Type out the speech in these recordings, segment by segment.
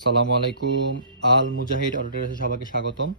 সালামু আলাইকুম। আল মুজাহিদ অটোট্রেডার্সে সবাইকে স্বাগতম।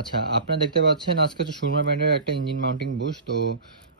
আচ্ছা, আপনারা দেখতে পাচ্ছেন আজকে হচ্ছে সুরমা ব্র্যান্ডের একটা ইঞ্জিন মাউন্টিং বুশ। তো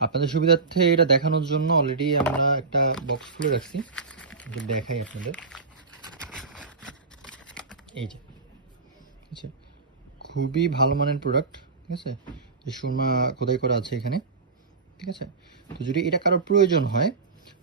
আপনাদের সুবিধার্থে এটা দেখানোর জন্য অলরেডি আমরা একটা বক্স খুলে রাখছি, একটু দেখাই আপনাদের। এই যে, ঠিক আছে, খুবই ভালো মানের প্রোডাক্ট, ঠিক আছে, যে সুরমা খোদাই করা আছে এখানে, ঠিক আছে। তো যদি এটা কারোর প্রয়োজন হয়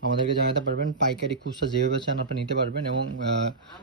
আমাদেরকে জানাতে পারবেন, পাইকারি খুচরা যেভাবে চান আপনি নিতে পারবেন। এবং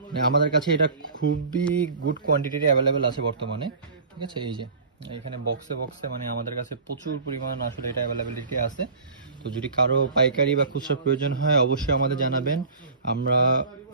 মানে আমাদের কাছে এটা খুবই গুড কোয়ান্টিটির অ্যাভেলেবেল আছে বর্তমানে, ঠিক আছে। এই যে এখানে বক্সে বক্সে মানে আমাদের কাছে প্রচুর পরিমাণ আসলে এটা অ্যাভেলেবিলিটি আছে। তো যদি কারো পাইকারি বা খুচরা প্রয়োজন হয় অবশ্যই আমাদের জানাবেন। আমরা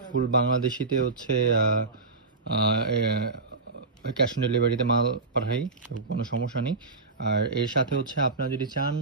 ফুল বাংলাদেশিতে হচ্ছে ক্যাশ অন ডেলিভারিতে মাল পাঠাই, তো কোনো সমস্যা নেই। আর এর সাথে হচ্ছে আপনারা যদি চান,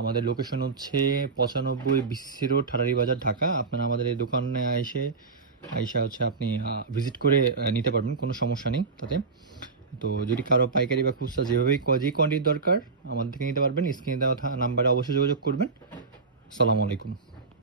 আমাদের লোকেশন হচ্ছে 95 বিসি রোড, ঠাটারি বাজার, ঢাকা। আপনারা আমাদের এই দোকানে আইসা হচ্ছে আপনি ভিজিট করে নিতে পারবেন, কোনো সমস্যা নেই তাতে। তো যদি কারো পাইকারি বা খুচরা যেভাবেই যে কোয়ান্টিটির দরকার আমাদের থেকে নিতে পারবেন। স্ক্রিনে দেওয়া নাম্বারে অবশ্যই যোগাযোগ করবেন। আসসালামু আলাইকুম।